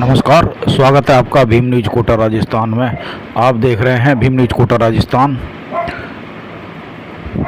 नमस्कार, स्वागत है आपका भीम न्यूज कोटा राजस्थान में। आप देख रहे हैं भीम न्यूज कोटा राजस्थान।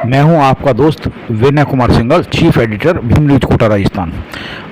मैं हूं आपका दोस्त Vinay Kumar Singhal, chief editor Bhim news Kota Rajasthan.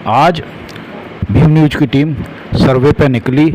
आज भीम न्यूज की टीम सर्वे पे निकली,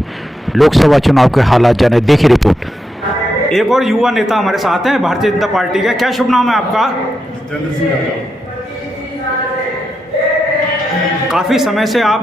लोकसभा चुनाव के हालात जाने। देखिए रिपोर्ट। एक और युवा नेता हमारे साथ हैं भारतीय जनता पार्टी के। क्या शुभ नाम है आपका? काफ़ी समय से आप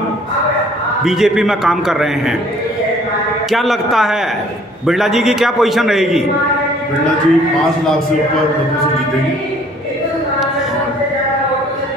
बीजेपी में काम कर रहे हैं, क्या लगता है बिरला जी की क्या पोजीशन रहेगी? बिरला जी 5 लाख से ऊपर मतों से जीतेगी।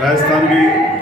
राजस्थान की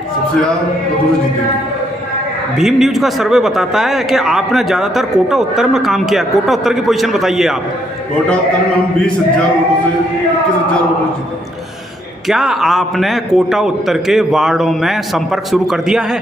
सबसे ज़्यादा मतों से जीतेगी। भीम न्यूज का सर्वे बताता है कि आपने ज़्यादातर कोटा उत्तर में काम किया। कोटा उत्तर की पोजीशन बताइए आप। कोटा उत्तर में हम 20,000 वोटों से 21,000 वोटों से जीते। क्या आपने कोटा उत्तर के वार्डों में संपर्क शुरू कर दिया है?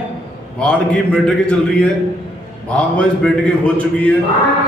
वार्ड की बैठकें चल रही है, भाग वाइज बैठकें हो चुकी है,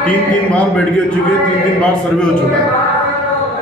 3 बार बैठकें हो चुकी है, 3 बार सर्वे हो चुका है।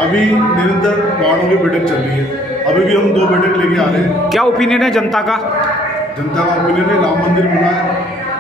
अभी निरंतर वार्डों की बैठक चल रही है। अभी भी हम 2 बैठक लेके आ रहे हैं। क्या ओपिनियन है जनता का? जनता का ओपिनियन है राम मंदिर बना है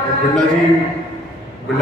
और बिरला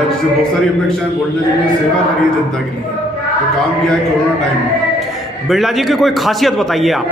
जी से बहुत सारी अपेक्षा है। बिरला जी ने सेवा करी है जनता के लिए, तो काम किया है कोरोना टाइम में। बिरला जी की कोई खासियत बताइए आप,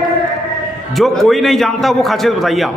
जो कोई नहीं जानता वो खासियत बताइए आप।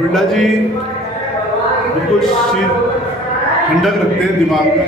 बिरला जी बिल्कुल शीत ठंडक रखते हैं दिमाग में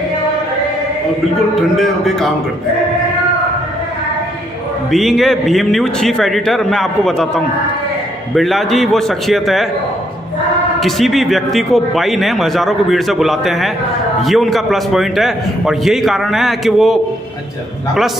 और बिल्कुल ठंडे होकर काम करते हैं। Being a Bhim news chief editor, मैं आपको बताता हूँ, बिरला जी वो शख्सियत है, किसी भी व्यक्ति को बाई नेम हज़ारों की भीड़ से बुलाते हैं। ये उनका प्लस पॉइंट है और यही कारण है कि वो प्लस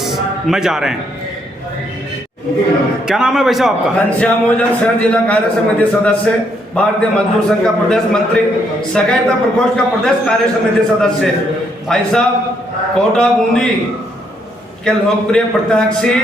में जा रहे हैं। क्या नाम है भाई साहब आपका? घनश्याम ओझा, शहर जिला कार्य समिति सदस्य, भारतीय मजदूर संघ का प्रदेश मंत्री, सहकारिता प्रकोष्ठ का प्रदेश कार्य समिति सदस्य। भाई साहब, कोटा बूंदी के लोकप्रिय प्रत्याशी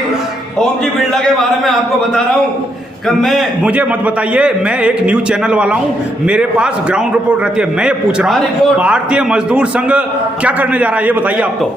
ओम जी बिरला के बारे में आपको बता रहा हूँ कि मुझे मत बताइए, मैं एक न्यूज चैनल वाला हूँ, मेरे पास ग्राउंड रिपोर्ट रहती है। मैं ये पूछ रहा हूँ, भारतीय मजदूर संघ क्या करने जा रहा है, ये बताइए आप। तो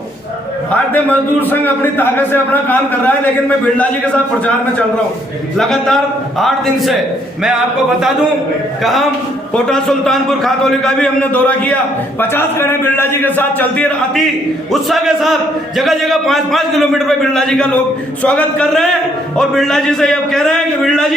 भारतीय मजदूर संघ अपनी ताकत से अपना काम कर रहा है, लेकिन मैं बिरला जी के साथ प्रचार में चल रहा हूँ लगातार 8 दिन से। मैं आपको बता दूं कि हम कोटा सुल्तानपुर खातौली का भी हमने दौरा किया। 50 गाड़ियां बिरला जी के साथ चलती रहती, उत्साह के साथ जगह जगह 5-5 किलोमीटर पे बिरला जी का लोग स्वागत कर रहे हैं और बिरला जी से अब कह रहे हैं कि बिरला जी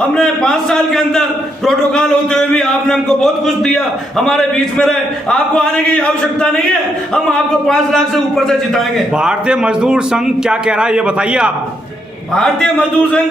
हमने 5 साल के अंदर प्रोटोकॉल होते हुए भी आपने हमको बहुत कुछ दिया, हमारे बीच में रहे, आपको आने की आवश्यकता नहीं है, हम आपको 5 लाख से ऊपर से जिताएंगे। भारतीय मजदूर संघ क्या कह रहा है, ये बताइए आप। भारतीय मजदूर संघ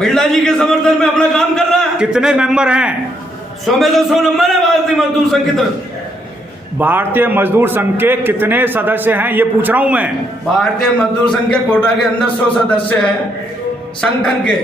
बिरला जी के समर्थन में अपना काम कर रहा है। कितने मेंबर हैं? 100 में से 100 नंबर है भारतीय मजदूर संघ की तरफ। भारतीय मजदूर संघ के कितने सदस्य हैं, ये पूछ रहा हूं मैं। भारतीय मजदूर संघ के कोटा के अंदर 100 सदस्य हैं संगठन के,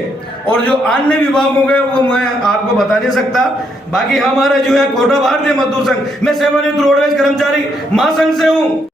और जो अन्य विभागों के वो मैं आपको बता नहीं सकता। बाकी हमारे जो है कोटा भारतीय मजदूर संघ, मैं सेवानिवृत्त रोडवेज कर्मचारी महासंघ से हूँ।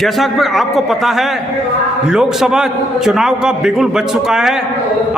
जैसा कि आपको पता है, लोकसभा चुनाव का बिगुल बज चुका है।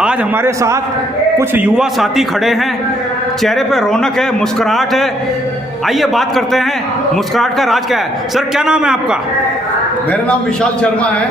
आज हमारे साथ कुछ युवा साथी खड़े हैं, चेहरे पे रौनक है, मुस्कुराहट है। आइए बात करते हैं, मुस्कुराहट का राज क्या है। सर, क्या नाम है आपका? मेरा नाम विशाल शर्मा है।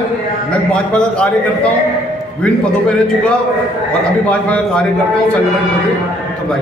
मैं भाजपा का कार्य करता हूँ, विभिन्न पदों पर रह चुका और अभी भाजपा का कार्य करता हूँ संगठन।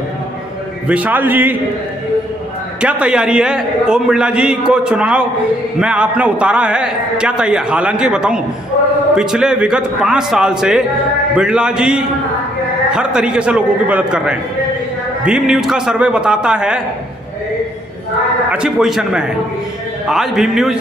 विशाल जी, क्या तैयारी है? ओम बिरला जी को चुनाव में आपने उतारा है, क्या तैयारी? हालांकि बताऊं, पिछले विगत 5 साल से बिरला जी हर तरीके से लोगों की मदद कर रहे हैं। भीम न्यूज का सर्वे बताता है अच्छी पोजीशन में है। आज भीम न्यूज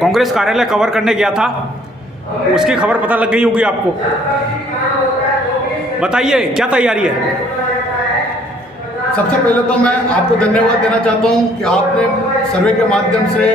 कांग्रेस कार्यालय कवर करने गया था, उसकी खबर पता लग गई होगी आपको। बताइए क्या तैयारी है? सबसे पहले तो मैं आपको धन्यवाद देना चाहता हूं कि आपने सर्वे के माध्यम से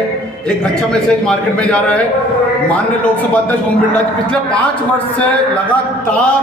एक अच्छा मैसेज मार्केट में जा रहा है। माननीय लोकसभा अध्यक्ष ओम बिरला जी पिछले 5 वर्ष से लगातार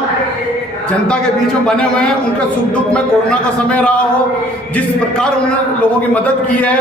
जनता के बीच में बने हुए हैं। उनके सुख दुख में कोरोना का समय रहा हो, जिस प्रकार उन्होंने लोगों की मदद की है,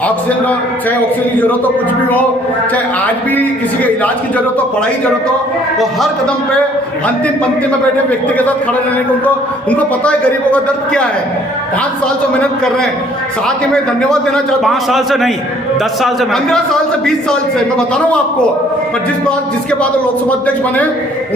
ऑक्सीजन का, चाहे ऑक्सीजन की जरूरत हो, कुछ भी हो, चाहे आज भी किसी के इलाज की जरूरत हो, पढ़ाई की जरूरत हो, वो हर कदम पे अंतिम पंक्ति में बैठे व्यक्ति के साथ खड़े रहने को उनको पता है गरीबों का दर्द क्या है। 5 साल से मेहनत कर रहे हैं। साथ ही मैं धन्यवाद देना चाहता हूँ। 5 साल से नहीं, 10 साल से, 15 साल से, 20 साल से मैं बता रहा हूँ आपको। पर जिसके बाद लोकसभा अध्यक्ष बने,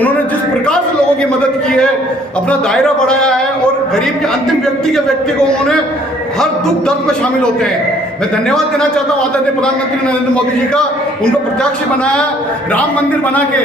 उन्होंने जिस प्रकार से लोगों की मदद की है, अपना दायरा बढ़ाया है और गरीब के अंतिम व्यक्ति को उन्होंने हर दुख दर्द में शामिल होते हैं। मैं धन्यवाद देना चाहता हूँ आदरणीय प्रधानमंत्री नरेंद्र मोदी जी का, उनको प्रत्याशी बनाया, राम मंदिर बना के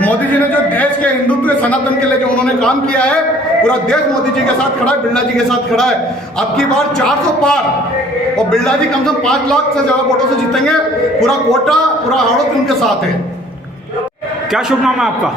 मोदी जी ने जो देश के हिंदुत्व सनातन के लिए जो उन्होंने काम किया है, पूरा देश मोदी जी के साथ खड़ा है, बिरला जी के साथ खड़ा है। अब की बार 400 पार और बिरला जी कम से कम 5 लाख से ज्यादा वोटों से जीतेंगे। पूरा कोटा, पूरा हड़ौत उनके साथ है। क्या शुभ नाम है आपका?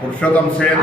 पुरुषोत्तम सेन।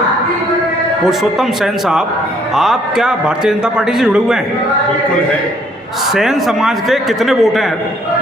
पुरुषोत्तम सेन साहब, आप क्या भारतीय जनता पार्टी से जुड़े हुए हैं? बिल्कुल है। सेन समाज के कितने वोट हैं?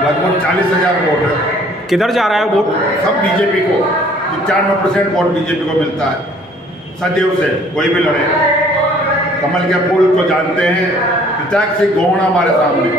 लगभग 40,000 वोट है। किधर जा रहा है वोट? सब बीजेपी को, 95% वोट बीजेपी को मिलता है सदैव से, कोई भी लड़े। कमल के फूल को जानते हैं, प्रत्यक्ष गौण हमारे सामने।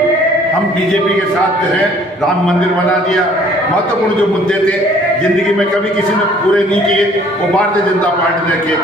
हम बीजेपी के साथ हैं। राम मंदिर बना दिया, महत्वपूर्ण जो मुद्दे थे जिंदगी में कभी किसी ने पूरे नहीं किए, वो भारतीय जनता पार्टी ने किए,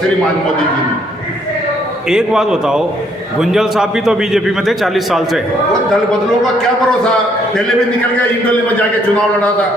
श्रीमान मोदी जी ने। एक बात बताओ, गुंजल साहब भी तो बीजेपी में थे 40 साल से। वो दल बदलों का क्या भरोसा, पहले भी निकल गया, इंदौली में जाके चुनाव लड़ा था।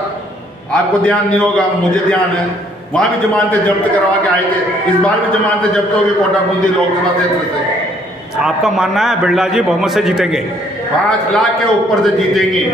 आपको ध्यान नहीं होगा, मुझे ध्यान है। वहाँ भी जमानतें जब्त करवा के आए थे, इस बार भी जमानतें जब्त होगी कोटा बूंदी लोकसभा क्षेत्र से। आपका मानना है बिरला जी बहुमत से जीतेंगे? 5 लाख के ऊपर से जीतेंगे।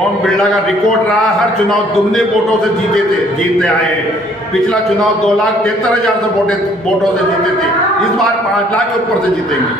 ओम बिरला का रिकॉर्ड रहा, हर चुनाव दुगने वोटों से जीतते आए। पिछला चुनाव 2,73,000 से वोटों से जीते थे, इस बार 5 लाख के ऊपर से जीतेंगे।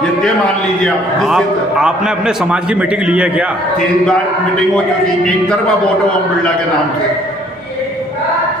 ये तय मान लीजिए आप। आपने अपने समाज की मीटिंग ली है क्या? 3 बार मीटिंग हो चुकी, एक तरफा वोट ओम बिरला के नाम से।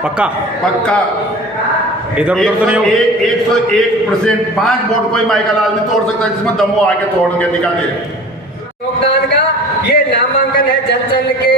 पक्का? पक्का। इधर उधर तो नहीं होगा? 101%। 5 वोट कोई माइकल लाल नहीं तोड़ सकता, जिसमें दम हो आके तोड़ के दिखा दे। योगदान का ये नामांकन है जन जन के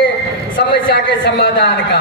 समस्या के समाधान का।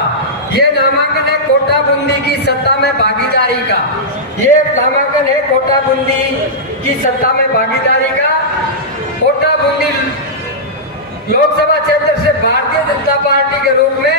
ये नामांकन है कोटा बूंदी की सत्ता में भागीदारी का। ये नामांकन है कोटा बूंदी की सत्ता में भागीदारी का। कोटा बूंदी लोकसभा क्षेत्र से भारतीय जनता पार्टी के रूप में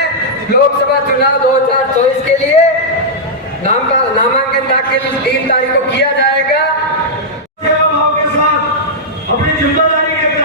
लोकसभा चुनाव 2024 के लिए नामांकन दाखिल 3 तारीख को किया जाएगा।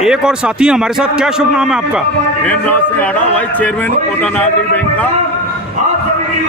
एक और साथी हमारे साथ, क्या शुभ नाम है आपका? हेमराज सिंह आड़ा, वाइस चेयरमैन कोटा नागरिक बैंक का।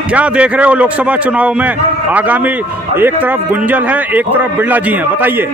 क्या देख रहे हो लोकसभा चुनाव में? आगामी एक तरफ गुंजल है, एक तरफ बिरला जी हैं, बताइए।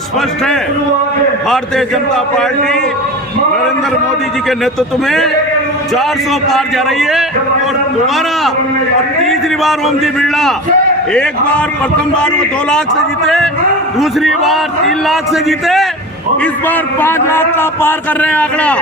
स्पष्ट है, भारतीय जनता पार्टी नरेंद्र मोदी जी के नेतृत्व में 400 पार जा रही है और दोबारा और तीसरी बार ओम जी बिरला। एक बार प्रथम बार वो 2 लाख से जीते, दूसरी बार 3 लाख से जीते, इस बार 5 लाख का पार कर रहे हैं आंकड़ा।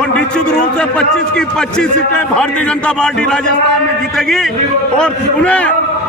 और निश्चित रूप से 25 की 25 सीटें भारतीय जनता पार्टी राजस्थान में जीतेगी और उन्हें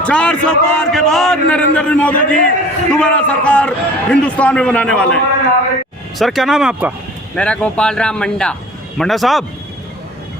400 पार के बाद नरेंद्र मोदी जी दोबारा सरकार हिंदुस्तान में बनाने वाले हैं। सर क्या नाम है आपका? मेरा गोपाल राम मंडा। मंडा साहब,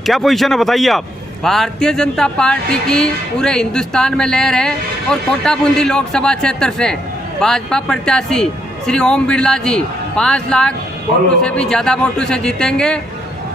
क्या पोजीशन है बताइए आप? भारतीय जनता पार्टी की पूरे हिंदुस्तान में लहर है और कोटा बूंदी लोकसभा क्षेत्र से भाजपा प्रत्याशी श्री ओम बिरला जी 5 लाख वोटों से भी ज़्यादा वोटों से जीतेंगे।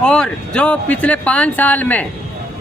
और जो पिछले 5 साल में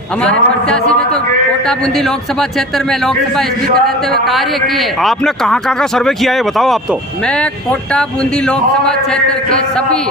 हमारे प्रत्याशी ने जो कोटा बूंदी लोकसभा क्षेत्र में लोकसभा स्पीकर रहते हुए कार्य किए। आपने कहाँ का सर्वे किया है बताओ आप तो? मैं कोटा बूंदी लोकसभा क्षेत्र की सभी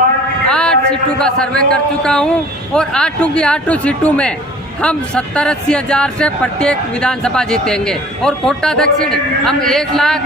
8 सीटों का सर्वे कर चुका हूं और 8 की 8 सीटों में हम 70-80 हज़ार से प्रत्येक विधानसभा जीतेंगे। और कोटा दक्षिण हम 1 लाख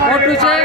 वोटों से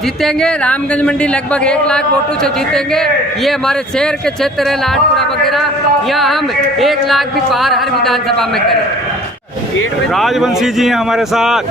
जीतेंगे। रामगंज मंडी लगभग 1 लाख वोटों से जीतेंगे। ये हमारे शहर के क्षेत्र है, लाडपुरा वगैरह, यहाँ हम 1 लाख भी पार हर विधानसभा में करें। राजवंशी जी हैं हमारे साथ,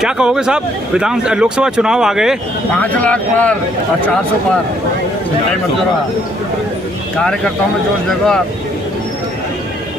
क्या कहोगे साहब? लोकसभा चुनाव आ गए, 5 लाख पार और 400 पार कार्यकर्ताओं में जोश देखो आप।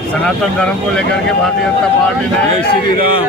सनातन धर्म को लेकर के भारतीय जनता पार्टी ने जय श्री राम।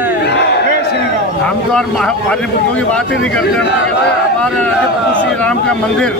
हम तो और महापाली बुद्धों की बात ही नहीं करते। हम तो कहते हैं हमारे राज्य प्रभु श्री राम का मंदिर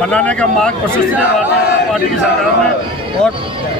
बनाने का मार्ग प्रशस्त किया भारतीय जनता पार्टी की सरकार ने और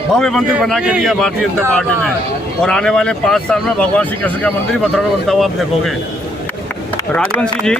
भव्य मंदिर बना के दिया भारतीय जनता पार्टी ने। और आने वाले 5 साल में भगवान श्री कृष्ण का मंदिर पत्थरों में बनता हुआ आप देखोगे। राजवंशी जी,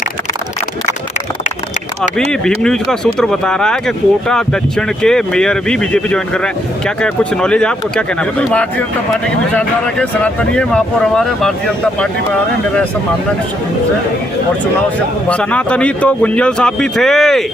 अभी भीम न्यूज का सूत्र बता रहा है कि कोटा दक्षिण के मेयर भी बीजेपी ज्वाइन कर रहे हैं। क्या कुछ नॉलेज है आपको, क्या कहना है? बिल्कुल भारतीय जनता पार्टी की विचारधारा के सनातनी है, महापौर हमारे भारतीय जनता पार्टी में आ रहे हैं, मेरा ऐसा मानना निश्चित रूप से। और चुनाव से सनातनी तो गुंजल साहब भी थे,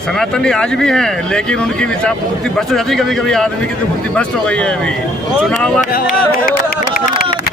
सनातनी आज भी हैं, लेकिन उनकी विचार बुद्धि भ्रष्ट हो जाती है। कभी कभी आदमी की तो बुद्धि भ्रष्ट हो गई है। अभी चुनाव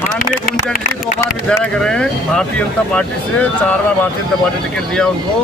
माननीय आदरणीय गुंजन जी 2 बार विधायक रहे भारतीय जनता पार्टी से, 4 बार भारतीय जनता पार्टी टिकट दिया उनको।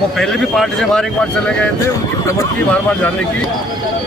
वो पहले भी पार्टी से बार एक बार चले गए थे। उनकी प्रवृत्ति बार बार जाने की,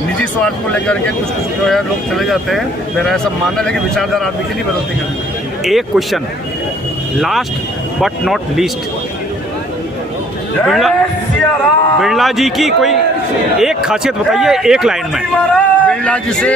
निजी स्वार्थ को लेकर के कुछ जो है लोग चले जाते हैं, मेरा ऐसा मानना है, लेकिन विचारधारा आदमी की नहीं बदलती करें। एक question last but not least, Birla ji की कोई एक खासियत बताइए एक लाइन में। बिरला जी से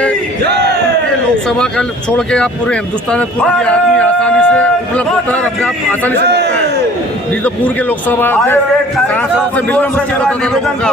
लोकसभा का छोड़ के आप पूरे हिंदुस्तान में कोई भी आदमी आसानी से उपलब्ध होता है, अपने आप आसानी से मिलता है। नहीं तो पूर्व के लोकसभा सांसदों से मिलना मुश्किल होता था लोगों का,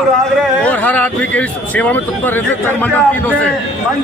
और हर आदमी के सेवा में तत्पर रहते तन मन तीनों से।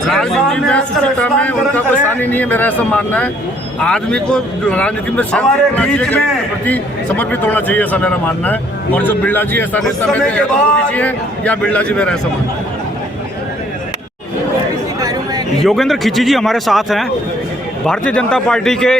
राजनीति में सुचिता में उनका कोई सानी नहीं है, मेरा ऐसा मानना है। आदमी को राजनीति में प्रति समर्पित होना चाहिए, ऐसा मेरा मानना है। और जो बिरला जी ऐसा नेता मोदी जी है या बिरला जी, मेरा ऐसा मानना है। योगेंद्र खिची जी हमारे साथ हैं, भारतीय जनता पार्टी के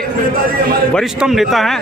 वरिष्ठतम नेता हैं।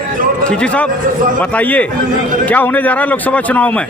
खिची साहब बताइए क्या होने जा रहा है लोकसभा चुनाव में?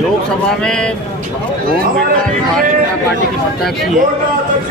लोकसभा में ओम बिरला भारतीय जनता पार्टी के प्रत्याशी है,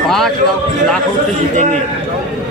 5 लाख वोट से जीतेंगे,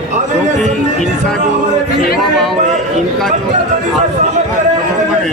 क्योंकि इनका जो सेवा भाव है, इनका जो समर्पण है,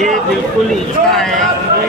ये बिल्कुल इतना है कि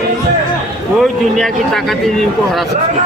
कोई दुनिया की ताकत नहीं इनको हरा सकती है।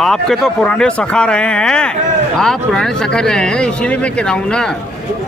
आपके तो पुराने सखा रहे हैं। हाँ, पुराने सखा रहे हैं, इसीलिए मैं कह रहा हूँ ना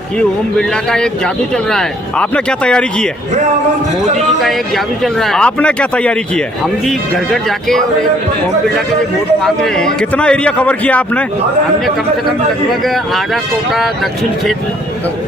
कि ओम बिरला का एक जादू चल रहा है। आपने क्या तैयारी की है? मोदी जी का एक जादू चल रहा है। आपने क्या तैयारी की है? हम भी घर घर जाके और एक ओम बिरला के लिए वोट मांग रहे हैं। कितना एरिया कवर किया आपने? हमने कम से कम लगभग आधा कोटा दक्षिण क्षेत्र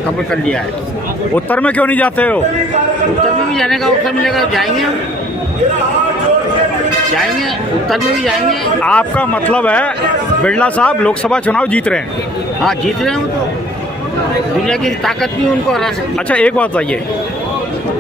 कवर कर लिया है। उत्तर में क्यों नहीं जाते हो? उत्तर में भी जाने का अवसर मिलेगा, जाएंगे उत्तर में भी जाएंगे। आपका मतलब है बिरला साहब लोकसभा चुनाव जीत रहे हैं? हाँ, जीत रहे हैं, तो दुनिया की ताकत भी उनको हरा सकती है। अच्छा एक बात बताइए,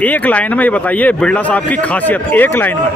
एक लाइन में ये बताइए बिरला साहब की खासियत, एक लाइन में।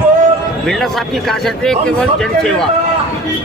बिरला साहब की खासियत है केवल जन सेवा,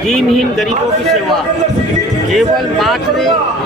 दीनहीन गरीबों की सेवा, केवल मात्र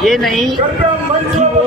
ये नहीं कि वो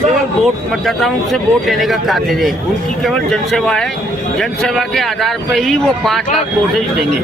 केवल वोट मतदाताओं से वोट लेने का कार्य है, उनकी केवल जनसेवा है। जनसेवा के आधार पर ही वो 5 लाख वोट से जीतेंगे।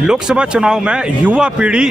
लोकसभा चुनाव में युवा पीढ़ी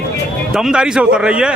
दमदारी से उतर रही है।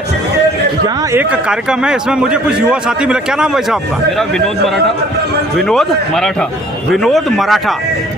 यहाँ एक कार्यक्रम है, इसमें मुझे कुछ युवा साथी मिला। क्या नाम है वैसे आपका? मेरा विनोद मराठा।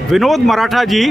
विनोद मराठा जी,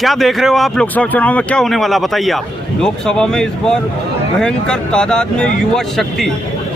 क्या देख रहे हो आप लोकसभा चुनाव में क्या होने वाला, बताइए आप। लोकसभा में इस बार भयंकर तादाद में युवा शक्ति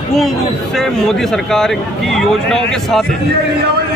पूर्ण रूप से मोदी सरकार की योजनाओं के साथ है।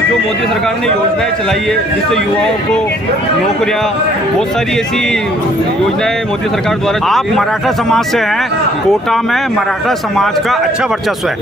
जो मोदी सरकार ने योजनाएं चलाई है जिससे युवाओं को नौकरियां, बहुत सारी ऐसी योजनाएं मोदी सरकार द्वारा। आप मराठा समाज से हैं, कोटा में मराठा समाज का अच्छा वर्चस्व है।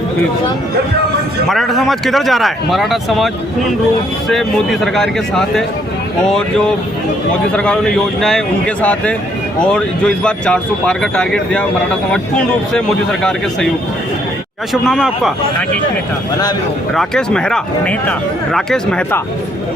मराठा समाज किधर जा रहा है? मराठा समाज पूर्ण रूप से मोदी सरकार के साथ है, और जो मोदी सरकारों ने योजनाएं उनके साथ है, और जो इस बार 400 पार का टारगेट दिया, मराठा समाज पूर्ण रूप से मोदी सरकार के सहयोग। क्या शुभ नाम है आपका? राकेश मेहता।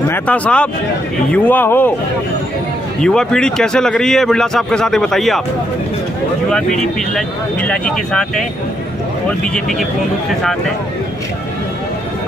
मेहता साहब, युवा हो, युवा पीढ़ी कैसे लग रही है बिरला साहब के साथ, ये बताइए आप। युवा पीढ़ी बिरला जी के साथ है और बीजेपी के पूर्ण रूप से साथ है।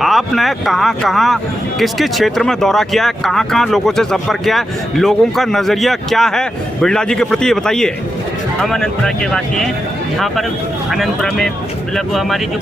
आपने कहाँ किस क्षेत्र में दौरा किया है, कहाँ लोगों से संपर्क किया है, लोगों का नज़रिया क्या है बिरला जी के प्रति, ये बताइए। हम अनंतपुरा के वासी हैं। यहाँ पर अनंतपुरा में मतलब हमारी जो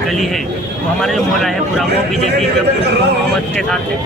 गली है, वो हमारा जो मोहल्ला है पूरा, वो बीजेपी के मोहम्मद के साथ है।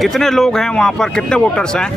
कितने लोग हैं वहाँ पर, कितने वोटर्स हैं?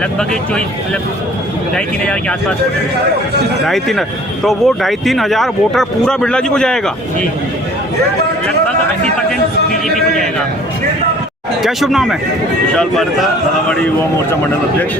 लगभग 2,500-3,000 के आसपास। 2,500, तो वो 2,500 वोटर पूरा बिरला जी को जाएगा? जी, लगभग 80% बीजेपी को जाएगा। क्या शुभ नाम है? विशाल पारता, हमारी युवा मोर्चा मंडल अध्यक्ष।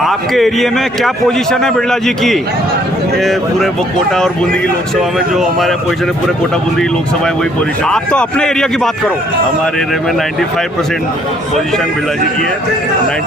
आपके एरिया में क्या पोजीशन है बिरला जी की? ये पूरे कोटा और बूंदी की लोकसभा में जो हमारे पोजीशन है, पूरे कोटा बूंदी की लोकसभा है वही पोजीशन। आप तो अपने एरिया की बात करो। हमारे एरिया में 95% पोजीशन बिरला जी की है।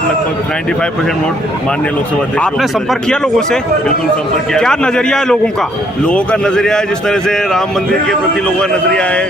लगभग 95% वोट माननीय लोकसभा अध्यक्ष। आपने संपर्क किया लोगों से? बिल्कुल संपर्क किया। क्या नजरिया है लोगों का? लोगों का नजरिया है, जिस तरह से राम मंदिर के प्रति लोगों का नजरिया है,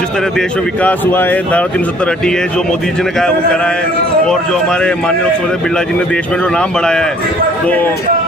जिस तरह देश में विकास हुआ है, धारा 370 हटी है, जो मोदी जी ने कहा वो करा है, और जो हमारे माननीय लोकसभा अध्यक्ष बिरला जी ने देश में जो नाम बढ़ाया है, तो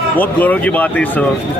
बहुत गौरव की बात है। इस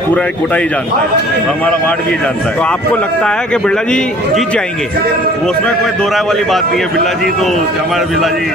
पूरा कोटा ही जानता है, हमारा वार्ड भी जानता है। तो आपको लगता है कि बिरला जी जीत जाएंगे? वो उसमें कोई दो राय वाली बात नहीं है। बिरला जी तो हमारे बिरला जी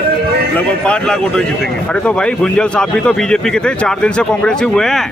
लगभग 5 लाख वोटों ही जीतेंगे। अरे तो भाई गुंजल साहब भी तो बीजेपी के थे, 4 दिन से कांग्रेसी हुए हैं।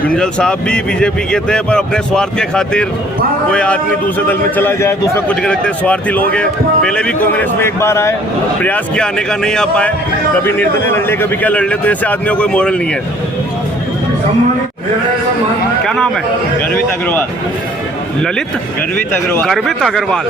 गुंजल साहब भी बीजेपी के थे, पर अपने स्वार्थ के खातिर कोई आदमी दूसरे दल में चला जाए तो उसका कुछ करते स्वार्थी लोग हैं। पहले भी कांग्रेस में एक बार आए, प्रयास किया आने का, नहीं आ पाए, कभी निर्दलीय लड़ ले, कभी क्या लड़ ले, तो ऐसे आदमियों को कोई मोरल नहीं है। क्या नाम है? गर्वित अग्रवाल। ललित गर्वित अग्रवाल। गर्वित अग्रवाल।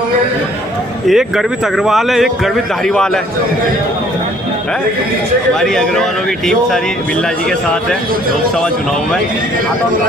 एक गर्वित अग्रवाल है, एक गर्वित धारीवाल है। हमारी अग्रवालों की टीम सारी बिरला जी के साथ है लोकसभा चुनाव में।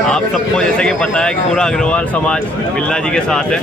आप सबको जैसे कि पता है कि पूरा अग्रवाल समाज बिरला जी के साथ है।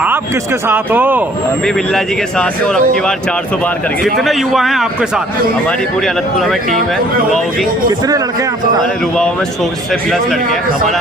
आप किसके साथ हो? हम भी बिरला जी के साथ हैं और अब की बार 400 पार करके। कितने युवा हैं आपके साथ? हमारी पूरी अनंतपुरा में टीम है युवाओं की। कितने लड़के हैं आपके साथ? हमारे युवाओं में 100 से प्लस लड़के हैं। हमारा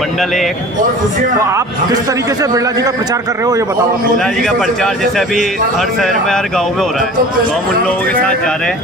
मंडल है एक। तो आप किस तरीके से बिरला जी का प्रचार कर रहे हो, ये बताओ। बिरला जी का प्रचार जैसे अभी हर शहर में, हर गाँव में हो रहा है, तो हम उन लोगों के साथ जा रहे हैं।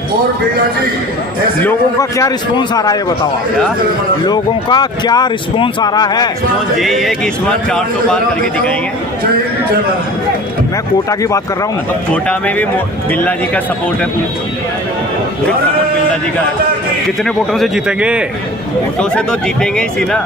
लोगों का क्या रिस्पॉन्स आ रहा है, ये बताओ आप। क्या लोगों का क्या रिस्पॉन्स आ रहा है? रिस्पॉन्स यही है कि इस बार 400 पार करके दिखाएंगे। मैं कोटा की बात कर रहा हूँ। तो कोटा में भी बिरला जी का सपोर्ट है, पूरा सपोर्ट बिरला जी का है। कितने वोटों से जीतेंगे? वोटों से तो जीतेंगे ही सी ना,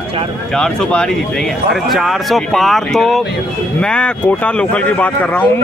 400 पार ही जीतेंगे। अरे 400 पार तो मैं कोटा लोकल की बात कर रहा हूँ।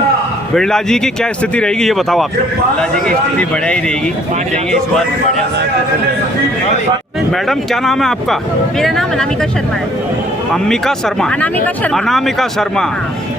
बिरला जी की क्या स्थिति रहेगी, ये बताओ आप। बिरला जी की स्थिति बढ़िया ही रहेगी, जीतेंगे इस बार बढ़िया। मैडम क्या नाम है आपका? मेरा नाम अनामिका शर्मा है। अम्मिका शर्मा। अनामिका शर्मा। अनामिका शर्मा।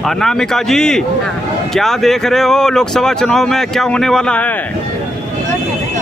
अनामिका जी, हाँ। क्या देख रहे हो लोकसभा चुनाव में क्या होने वाला है?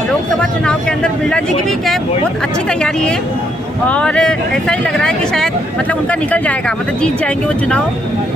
लोकसभा चुनाव के अंदर बिरला जी की भी क्या बहुत अच्छी तैयारी है और ऐसा ही लग रहा है कि शायद मतलब उनका निकल जाएगा, मतलब जीत जाएंगे वो चुनाव।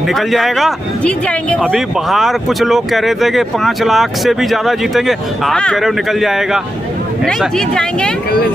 निकल जाएगा? जीत जाएंगे वो। अभी बाहर कुछ लोग कह रहे थे कि 5 लाख से भी ज्यादा जीतेंगे, आप कह रहे हो निकल जाएगा। नहीं, जीत जाएंगे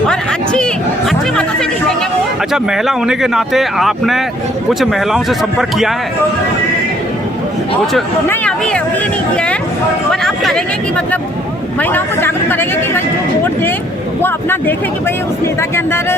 और अच्छी मतों से जीतेंगे वो। अच्छा, महिला होने के नाते आपने कुछ महिलाओं से संपर्क किया है? कुछ नहीं, अभी नहीं किया है, पर आप करेंगे कि मतलब महिलाओं को जागरूक करेंगे कि भाई जो वोट दे वो अपना देखे कि भाई उस नेता के अंदर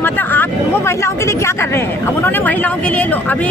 मतलब आप वो महिलाओं के लिए क्या कर रहे हैं। अब उन्होंने महिलाओं के लिए अभी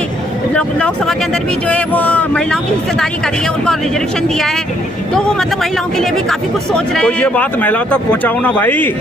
लोकसभा के अंदर भी जो है वो महिलाओं की हिस्सेदारी करी है, उनको रिजर्वेशन दिया है, तो वो मतलब महिलाओं के लिए भी काफ़ी कुछ सोच रहे हैं। तो ये बात महिलाओं तक पहुँचाओ ना भाई।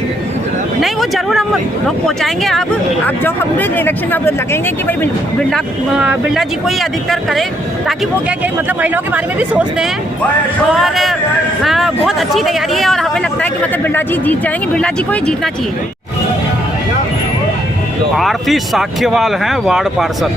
नहीं, वो जरूर हम लोग पहुँचाएंगे। अब जो हम भी इलेक्शन में अब लगेंगे कि भाई बिरला जी को ही अधिकतर करें, ताकि वो क्या मतलब महिलाओं के बारे में भी सोचते हैं। और बहुत अच्छी तैयारी है और हमें लगता है कि मतलब बिरला जी जीत जाएंगे, बिरला जी को ही जीतना चाहिए। आरती साख्यवाल हैं, वार्ड पार्षद,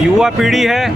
युवा पीढ़ी है।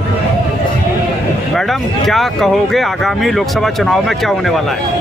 मैडम क्या कहोगे, आगामी लोकसभा चुनाव में क्या होने वाला है?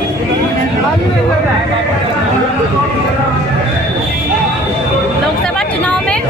लोकसभा चुनाव में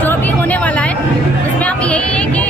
जो भी होने वाला है उसमें हम यही है कि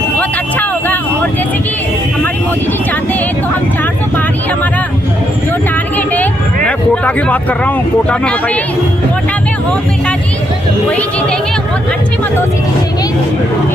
बहुत अच्छा होगा। और जैसे कि हमारी मोदी जी चाहते हैं तो हम 400 पार ही हमारा जो टारगेट है। मैं कोटा की बात कर रहा हूँ, कोटा में बताइए। कोटा में ओम बिरला जी वही जीतेंगे और अच्छे मतों से जीतेंगे,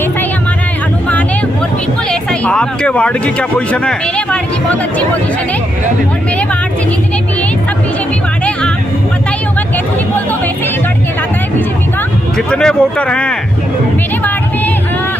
ऐसा ही हमारा अनुमान है और बिल्कुल ऐसा ही। आपके वार्ड की क्या पोजीशन है? मेरे वार्ड की बहुत अच्छी पोजीशन है और मेरे वार्ड से जितने भी हैं सब बीजेपी वार्ड है। आप पता ही होगा, कैथोलिक बोल तो वैसे ही गढ़ कहलाता है बीजेपी का। कितने वोटर हैं? मेरे वार्ड में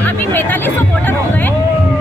अभी 4500 वोटर हो गए,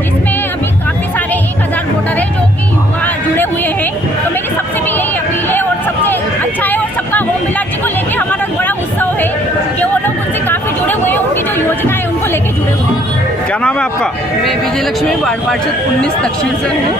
जिसमें अभी काफ़ी सारे 1000 वोटर है जो कि युवा जुड़े हुए हैं। तो मेरी सबसे भी यही अपील है और सबसे अच्छा है और सबका ओम बिरला जी को लेके हमारा बड़ा उत्सव है कि वो लोग उनसे काफ़ी जुड़े हुए हैं, उनकी जो योजना है उनको लेके जुड़े हुए हैं। क्या नाम है आपका? मैं विजय लक्ष्मी, वार्ड पार्षद 19 दक्षिण से हूँ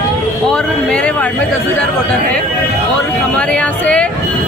और मेरे वार्ड में 10,000 वोटर हैं और हमारे यहाँ से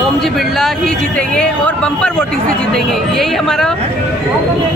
ओम जी बिरला ही जीतेंगे और बम्पर वोटिंग से जीतेंगे। यही हमारा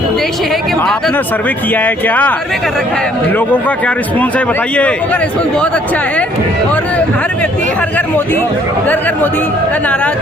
उद्देश्य है कि आपने सर्वे किया है क्या? सर्वे कर रखा है हमने। लोगों का क्या रिस्पॉन्स है बताइए। लोगों का रिस्पॉन्स बहुत अच्छा है और हर व्यक्ति हर घर मोदी, घर घर मोदी का नारा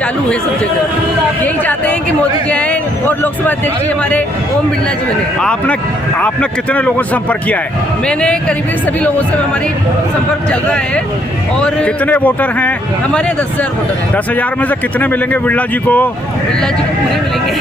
चालू है सब जगह। यही चाहते हैं कि मोदी जी आए और लोकसभा अध्यक्ष जी हमारे ओम बिरला जी बने। आपने कितने लोगों से संपर्क किया है? मैंने करीबी सभी लोगों से हमारी संपर्क चल रहा है। और कितने वोटर हैं? हमारे 10,000 वोटर हैं। 10,000 में से कितने मिलेंगे बिरला जी को? बिरला जी को पूरे मिलेंगे।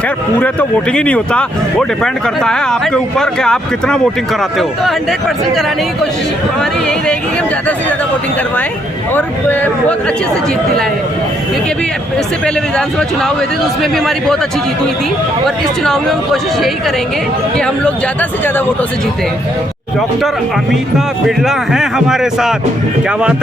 खैर पूरे तो वोटिंग ही नहीं होता, वो डिपेंड करता है आपके ऊपर कि आप कितना वोटिंग कराते हो। तो 100% कराने की कोशिश हमारी यही रहेगी कि हम ज़्यादा से ज़्यादा वोटिंग करवाएं और बहुत अच्छे से जीत दिलाएं। क्योंकि अभी इससे पहले विधानसभा चुनाव हुए थे तो उसमें भी हमारी बहुत अच्छी जीत हुई थी, और इस चुनाव में हम कोशिश यही करेंगे कि हम लोग ज़्यादा से ज़्यादा वोटों से जीतें। डॉक्टर अमिता बिरला हैं हमारे साथ। क्या बात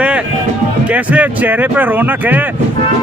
है, कैसे चेहरे पे रौनक है,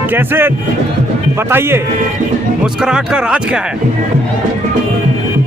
कैसे बताइए मुस्कुराहट का राज क्या है?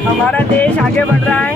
हमारा देश आगे बढ़ रहा है,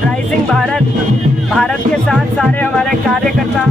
राइजिंग भारत के साथ सारे हमारे कार्यकर्ता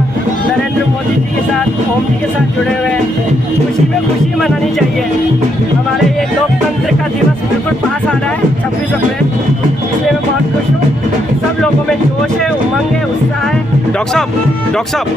नरेंद्र मोदी जी के साथ, ओम जी के साथ जुड़े हुए हैं। खुशी में खुशी मनानी चाहिए। हमारे ये लोकतंत्र का दिवस बिल्कुल पास आ रहा है 26 अप्रैल, इसलिए मैं बहुत खुश हूँ। सब लोगों में जोश है, उमंग है, उत्साह है। डॉक्टर साहब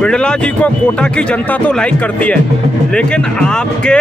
बिरला जी को कोटा की जनता तो लाइक करती है, लेकिन आपके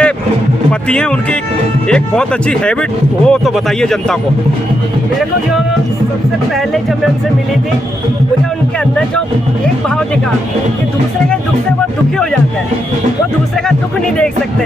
पति हैं, उनकी एक बहुत अच्छी हैबिट हो तो बताइए जनता को। मेरे को जो सबसे पहले जब मैं उनसे मिली थी, मुझे उनके अंदर जो एक भाव दिखा कि दूसरे के दुख से वो दुखी हो जाते हैं, वो दूसरे का दुख नहीं देख सकते।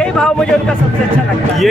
यही भाव मुझे उनका सबसे अच्छा लगता है।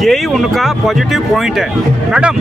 यही उनका पॉजिटिव पॉइंट है। मैडम,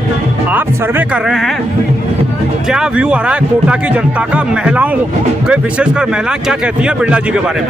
आप सर्वे कर रहे हैं, क्या व्यू आ रहा है कोटा की जनता का, महिलाओं के, विशेषकर महिलाएं क्या कहती हैं बिरला जी के बारे में?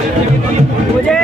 मुझे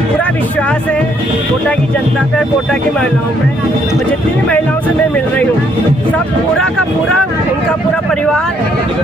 पूरा विश्वास है कोटा की जनता पे, कोटा की महिलाओं पे, और जितनी भी महिलाओं से मैं मिल रही हूँ, सब पूरा का पूरा उनका पूरा परिवार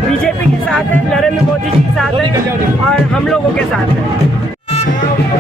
बीजेपी के साथ है, नरेंद्र मोदी जी के साथ है, और हम लोगों के साथ है।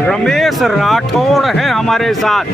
रमेश राठौड़ हैं हमारे साथ।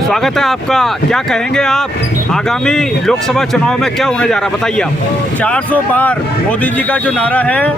स्वागत है आपका। क्या कहेंगे आप, आगामी लोकसभा चुनाव में क्या होने जा रहा है, बताइए आप। 400 पार मोदी जी का जो नारा है,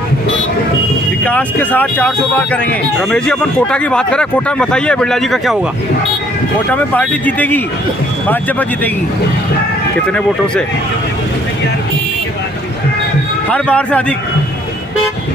विकास के साथ 400 पार करेंगे। रमेश जी, अपन कोटा की बात करें, कोटा में बताइए बिरला जी का क्या होगा? कोटा में पार्टी जीतेगी, भाजपा जीतेगी। कितने वोटों से? हर बार से अधिक।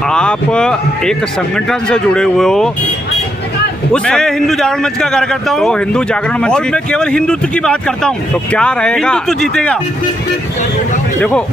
आप एक संगठन से जुड़े हुए हो, मैं हिंदू जागरण मंच का कार्यकर्ता हूँ। तो हिंदू जागरण मंच और मैं केवल हिंदुत्व की बात करता हूँ। तो क्या रहेगा? हिंदुत्व जीतेगा। देखो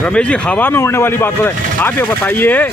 रमेश जी, हवा में उड़ने वाली बात है। आप ये बताइए,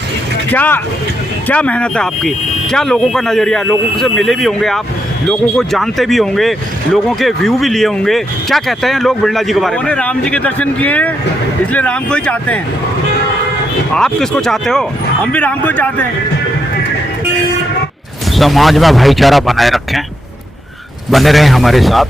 क्या मेहनत है आपकी, क्या लोगों का नज़रिया है? लोगों से मिले भी होंगे आप, लोगों को जानते भी होंगे, लोगों के व्यू भी लिए होंगे, क्या कहते हैं लोग बिरला जी के बारे में? उन्होंने राम जी के दर्शन किए, इसलिए राम को ही चाहते हैं। आप किसको चाहते हो? हम भी राम को चाहते हैं। समाज में भाईचारा बनाए रखें, बने रहें हमारे साथ,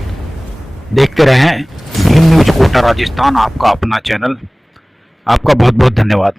देखते रहें भीम न्यूज कोटा राजस्थान, आपका अपना चैनल। आपका बहुत बहुत धन्यवाद।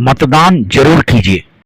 मतदान जरूर कीजिए।